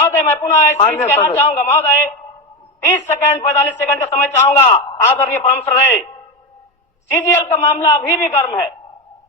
महोदय मैं पुनः एक चीज कहना चाहूंगा महोदय, 30 सेकंड 45 सेकंड का समय चाहूंगा। आदरणीय परम श्रद्धेय, सीजीएल का मामला अभी भी गर्म है।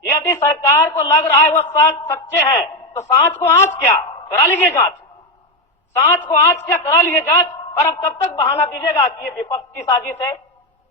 यदि सरकार को लग रहा है वो सच्चे हैं तो सांच को आंच क्या करा लीजिए जांच, सांच को आंच क्या करा लीजिए जांच। और अब तब तक बहाना दीजिएगा कि ये विपक्ष की साजिश है।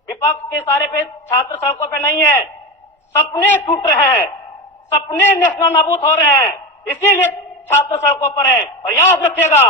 विपक्ष के सारे पे छात्र सड़कों पे नहीं है, सपने टूट रहे हैं, सपने नेशनल नाबूद हो रहे हैं, इसीलिए छात्र सड़कों पर है। और याद रखिएगा,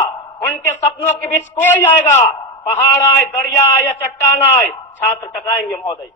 उनके सपनों के बीच कोई आएगा, पहाड़ आए, दरिया आए या चट्टान आए, छात्र टकराएंगे महोदय।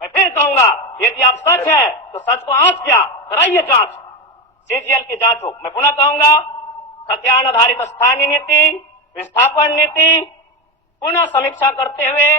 मैं फिर कहूंगा, यदि आप सच है तो सच को आंच क्या कराइए जांच, सीजीएल की जांच हो। मैं पुनः कहूंगा, खतियान आधारित स्थानीय नीति, विस्थापन नीति पुनः समीक्षा करते हुए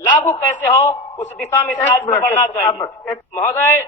लागू कैसे हो उस दिशा में राज्य को बढ़ना चाहिए। महोदय,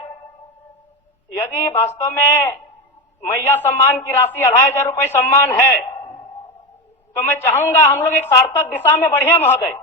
यदि वास्तव में मैया सम्मान की राशि 2500 रुपए सम्मान है तो मैं चाहूंगा हम लोग एक सार्थक दिशा में बढ़िया महोदय।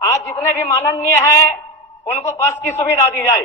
आज जितने भी माननीय हैं उनको बस की सुविधा दी जाए,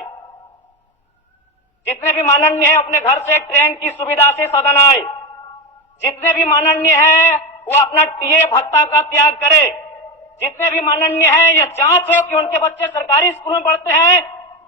जितने भी माननीय हैं अपने घर से ट्रेन की सुविधा से सदन आए, जितने भी माननीय हैं वो अपना टीए भत्ता का त्याग करे, जितने भी माननीय हैं यह जांच हो कि उनके बच्चे सरकारी स्कूलों में पढ़ते हैं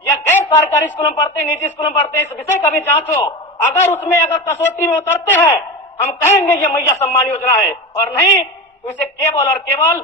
या गैर सरकारी स्कूलों में पढ़ते हैं, निजी स्कूलों में पढ़ते हैं, इस विषय का भी जांच हो। अगर उसमें अगर कसौटी में उतरते हैं हम कहेंगे ये मैया सम्मान योजना है, और नहीं तो इसे केवल और केवल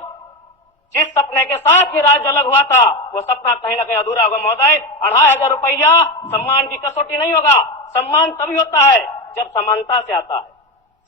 जिस सपने के साथ ये राज्य अलग हुआ था वो सपना कहीं ना कहीं अधूरा होगा महोदय। 2500 रुपया सम्मान की कसौटी नहीं होगा। सम्मान तभी होता है जब समानता से आता है,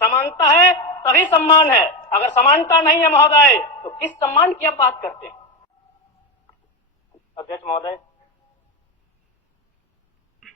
समानता है तभी सम्मान है। अगर समानता नहीं है महोदय तो किस सम्मान की आप बात करते हैं। अध्यक्ष महोदय,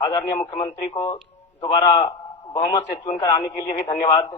आदरणीय मुख्यमंत्री को दोबारा बहुमत से चुनकर आने के लिए भी धन्यवाद।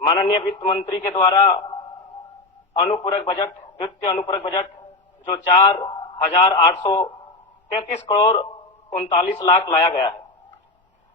माननीय वित्त मंत्री के द्वारा अनुपूरक बजट, द्वितीय अनुपूरक बजट जो 4,833 करोड़ 39 लाख लाया गया है,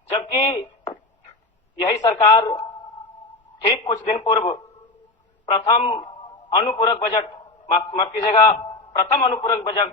जबकि यही सरकार ठीक कुछ दिन पूर्व प्रथम अनुपूरक बजट, माफ कीजिएगा, प्रथम अनुपूरक बजट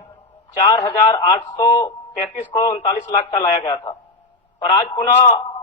4,833 करोड़ 39 लाख का लाया गया था। और आज पुनः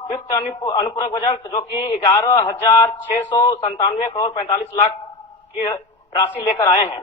द्वितीय अनुपूरक बजट जो कि 11,697 करोड़ 45 लाख की राशि लेकर आए हैं।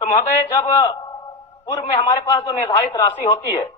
तो महोदय, जब पूर्व में हमारे पास जो निर्धारित राशि होती है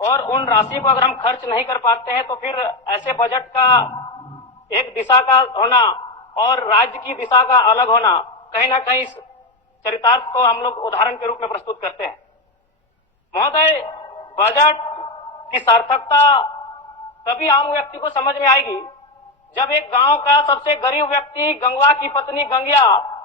और उन राशि को अगर हम खर्च नहीं कर पाते हैं तो फिर ऐसे बजट का एक दिशा का होना और राज्य की दिशा का अलग होना, कहीं ना कहीं इस चरितार्थ को हम लोग उदाहरण के रूप में प्रस्तुत करते हैं। महोदय, बजट की सार्थकता तभी आम व्यक्ति को समझ में आएगी जब एक गांव का सबसे गरीब व्यक्ति, गंगवा की पत्नी गंगिया,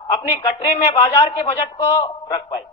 अपनी गठरी में बाजार के बजट को रख पाई।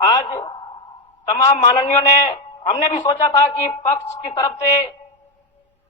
आज तमाम माननीयों ने, हमने भी सोचा था कि पक्ष की तरफ से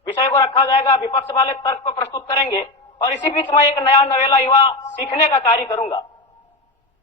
विषय को रखा जाएगा, विपक्ष वाले तर्क को प्रस्तुत करेंगे और इसी बीच मैं एक नया नवेला युवा सीखने का कार्य करूंगा।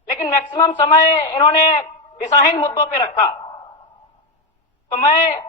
लेकिन मैक्सिमम समय इन्होंने दिशाहीन मुद्दों पे रखा। तो मैं,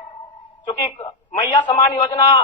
चूंकि मैया सम्मान योजना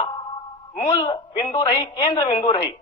मूल बिंदु रही, केंद्र बिंदु रही,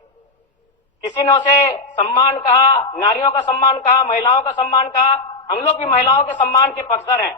किसी ने उसे सम्मान कहा, नारियों का सम्मान कहा, महिलाओं का सम्मान कहा, हम लोग भी महिलाओं के सम्मान के पक्षधर हैं।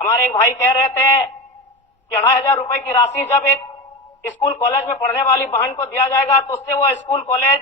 हमारे एक भाई कह रहे थे कि 2500 रुपए की राशि जब एक स्कूल कॉलेज में पढ़ने वाली बहन को दिया जाएगा तो उससे वो स्कूल कॉलेज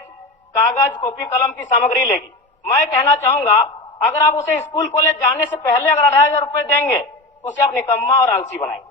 कागज, कॉपी, कलम की सामग्री लेगी। मैं कहना चाहूंगा, अगर आप उसे स्कूल कॉलेज जाने से पहले अगर 2500 रुपए देंगे तो उसे आप निकम्मा और आलसी बनाएंगे।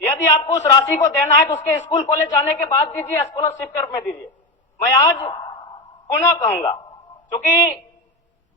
यदि आपको उस राशि को देना है तो उसके स्कूल कॉलेज जाने के बाद दीजिए, स्कॉलरशिप के रूप में दीजिए। मैं आज पुनः कहूंगा, क्योंकि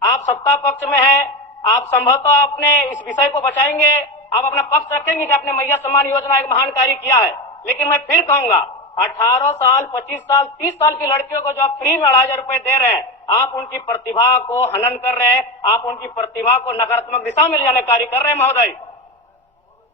आप सत्ता पक्ष में हैं, आप संभवतः अपने इस विषय को बचाएंगे, आप अपना पक्ष रखेंगे कि आपने मैया सम्मान योजना एक महान कार्य किया है। लेकिन मैं फिर कहूंगा, 18 साल, 25 साल, 30 साल की लड़कियों को जो आप फ्री में 2500 रुपए दे रहे हैं, आप उनकी प्रतिभा को हनन कर रहे हैं, आप उनकी प्रतिभा को नकारात्मक दिशा में ले जाने कार्य कर रहे हैं महोदय।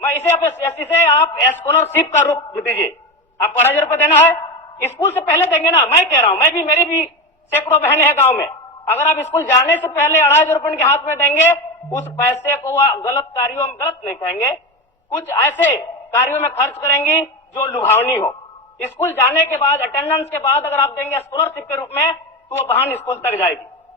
मैं इसे आप स्कॉलरशिप का रूप दीजिए। आप 2500 रुपए देना है, स्कूल से पहले देंगे ना। मैं कह रहा हूं, मेरी भी सैकड़ों बहनें हैं गांव में, अगर आप स्कूल जाने से पहले 2500 रुपए उनके हाथ में देंगे, उस पैसे को वह गलत कार्यों में, गलत नहीं कहेंगे, कुछ ऐसे कार्यों में खर्च करेंगी जो लुभावनी हो। स्कूल जाने के बाद, अटेंडेंस के बाद अगर आप देंगे स्कॉलरशिप के रूप में तो वो बहन स्कूल तक जाएगी।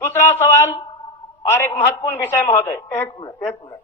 दूसरा सवाल और एक महत्वपूर्ण विषय महोदय। एक मिनट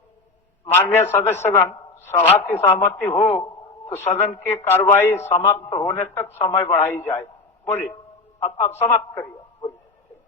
माननीय सदस्यगण, सभा की सहमति हो तो सदन की कार्रवाई समाप्त होने तक समय बढ़ाई जाए। बोलिए, अब समाप्त करिए, बोलिए।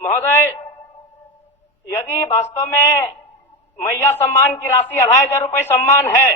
महोदय, यदि वास्तव में मैया सम्मान की राशि 2,500 रुपए सम्मान है,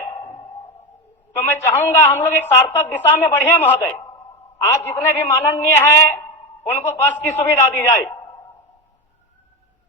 तो मैं चाहूंगा हम लोग एक सार्थक दिशा में बढ़िया महोदय। आज जितने भी माननीय हैं उनको बस की सुविधा दी जाए,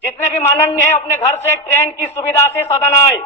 जितने भी माननीय हैं अपने घर से ट्रेन की सुविधा से सदन आए,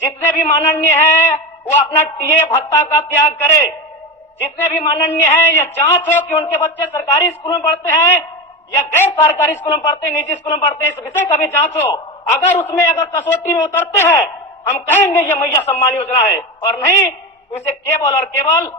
जितने भी माननीय हैं वो अपना टीए भत्ता का त्याग करे, जितने भी माननीय हैं यह जांच हो कि उनके बच्चे सरकारी स्कूलों में पढ़ते हैं या गैर सरकारी स्कूलों में पढ़ते हैं, निजी स्कूलों में पढ़ते हैं, इस विषय का भी जांच हो। अगर उसमें अगर कसौटी में उतरते हैं, हम कहेंगे ये मैया सम्मान योजना है, और नहीं तो इसे केवल और केवल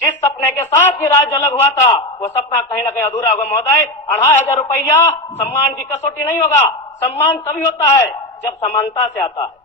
जिस सपने के साथ ये राज्य अलग हुआ था वो सपना कहीं ना कहीं अधूरा होगा महोदय। 2,500 रुपया सम्मान की कसौटी नहीं होगा। सम्मान तभी होता है जब समानता से आता है,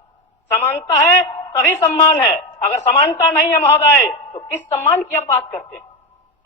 समानता है तभी सम्मान है। अगर समानता नहीं है महोदय तो किस सम्मान की आप बात करते हैं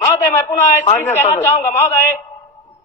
महोदय? मैं पुनः इस चीज कहना चाहूंगा महोदय,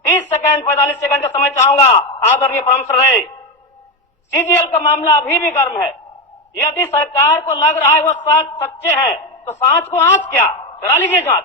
30 सेकंड 45 सेकंड का समय चाहूंगा। आदरणीय परम श्रद्धेय, सीजीएल का मामला अभी भी गर्म है। यदि सरकार को लग रहा है वो सच्चे हैं तो सांच को आंच क्या करा लीजिए जांच,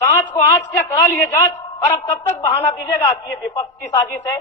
सांच को आंच क्या करा लीजिए जांच। और अब कब तक बहाना दीजिएगा कि ये विपक्ष की साजिश है?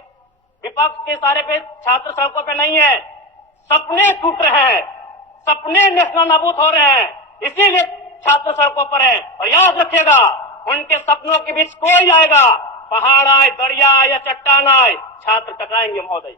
विपक्ष के सारे पे छात्र सड़कों पे नहीं है, सपने टूट रहे हैं, सपने नेशनल नाबूद हो रहे हैं, इसीलिए छात्र सड़कों पर है। और याद रखिएगा, उनके सपनों के बीच कोई आएगा, पहाड़ आए, दरिया आए या चट्टान आए, छात्र टकराएंगे महोदय।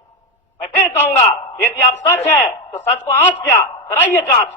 मैं फिर कहूंगा, यदि आप सच है तो सच को आंच क्या कराइए जांच,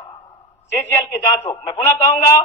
सीजीएल की जांच हो। मैं पुनः कहूंगा,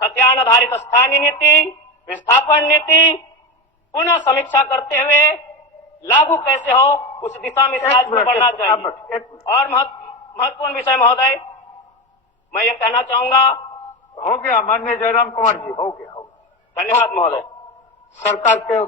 खतियान आधारित स्थानीय नीति, विस्थापन नीति पुनः समीक्षा करते हुए लागू कैसे हो उस दिशा में राज्य को बढ़ना चाहिए। और महत्वपूर्ण विषय महोदय, मैं ये कहना चाहूंगा, हो गया माननीय जयराम कुमार जी, हो गया। धन्यवाद महोदय। सरकार के